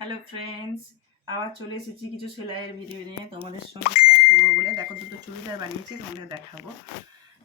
Hello friends, আবার চলে এসেছি কিছু সেলাইয়ের ভিডিও নিয়ে তোমাদের সঙ্গে শেয়ার করবো বলে। দেখো, দুটো চুড়িদার বানিয়েছি, তোমাদের দেখাবো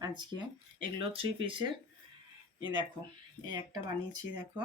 আজকে। এগুলো 3 পিসের। এই দেখো, এই একটা বানিয়েছি, দেখো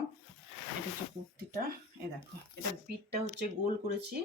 এটা হচ্ছে কুর্তিটা। এই দেখো, এটা পিঠটা হচ্ছে গোল করেছি,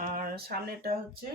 আর সামনেটা হচ্ছে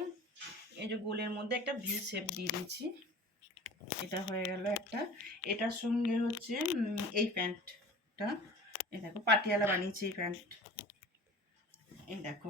এই যে গোলের মধ্যে একটা ভি শেপ দিয়ে দিয়েছি। এটা হয়ে গেল একটা। এটার সঙ্গে হচ্ছে এই প্যান্টটা, এই দেখো পাটিয়ালা বানিয়েছি এই প্যান্ট। এই দেখো,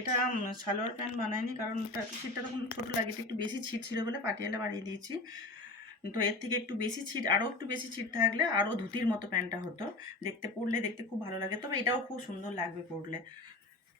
এটা সালোয়ার প্যান্ট বানায়নি, কারণ ছিটটা তখন ছোটো লাগে, একটু বেশি ছিট ছিল বলে পাটিয়ালা বানিয়ে দিয়েছি। তো এর থেকে একটু বেশি ছিট, আরও একটু বেশি ছিট থাকলে আরও ধুতির মতো প্যান্টটা হতো, পরলে দেখতে খুব ভালো লাগে। তবে এটাও খুব সুন্দর লাগবে পরলে।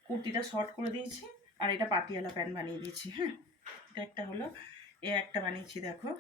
কুর্তিটা শর্ট করে দিয়েছি, আর এটা পাটিয়ালা প্যান্ট বানিয়ে দিয়েছি। হ্যাঁ, এটা একটা হলো। একটা বানিয়েছি, দেখো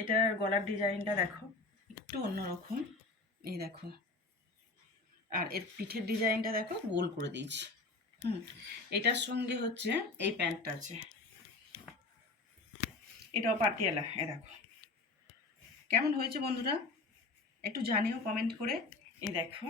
এটার গলার ডিজাইনটা দেখো একটু অন্যরকম। এই দেখো, আর এর পিঠের ডিজাইনটা দেখো গোল করে দিয়েছি। এটার সঙ্গে হচ্ছে এই প্যান্টটা আছে, এটাও পাটিয়ালা। দেখো কেমন হয়েছে বন্ধুরা, একটু জানিও কমেন্ট করে। এই দেখো,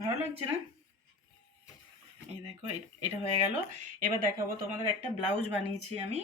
ভালো লাগছে না? এই দেখো, এটা হয়ে গেল। এবার দেখাবো তোমাদের একটা ব্লাউজ বানিয়েছি আমি,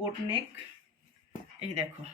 বোট নেক। এই দেখো,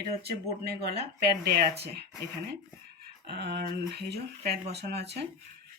এটা হচ্ছে বোট নেক গলা, প্যাড দেয়া আছে এখানে, আর এই যে প্যাড বসানো আছে।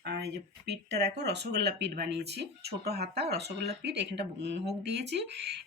আর এই যে পিঠটা দেখো, রসগোল্লা পিঠ বানিয়েছি, ছোট হাতা রসগোল্লা পিঠ। এখানটা হুক দিয়েছি,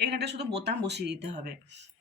এখানটা শুধু বোতাম বসিয়ে দিতে হবে।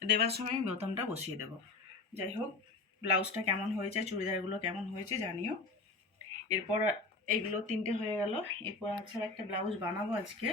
দেওয়ার সময় আমি বোতামটা বসিয়ে দেবো। যাই হোক, ব্লাউজটা কেমন হয়েছে, চুড়িদারগুলো কেমন হয়েছে জানিও। এরপর এইগুলো 3টে হয়ে গেল। এরপর ছাড়া একটা ব্লাউজ বানাবো আজকে।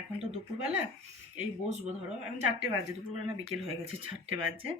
এখন তো দুপুরবেলা, এই বসবো, ধরো আমি 4টে বাজে, দুপুরবেলা না বিকেল হয়ে গেছে, 4টে বাজে।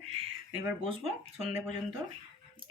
এবার বসবো সন্ধ্যে পর্যন্ত,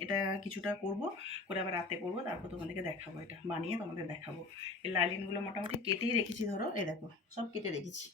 এটা কিছুটা করব, করে আবার রাতে করবো, তারপর তোমাদেরকে দেখাবো, এটা বানিয়ে তোমাদের দেখাবো। এই লাইনিংগুলো মোটামুটি কেটেই রেখেছি, ধরো এই দেখো সব কেটে রেখেছি।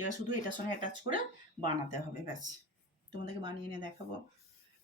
এবার শুধু এটার সঙ্গে অ্যাটাচ করে বানাতে হবে, ব্যাস। তোমাদেরকে বানিয়ে এনে দেখাবো।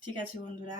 ঠিক আছে বন্ধুরা,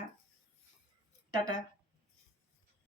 টাটা।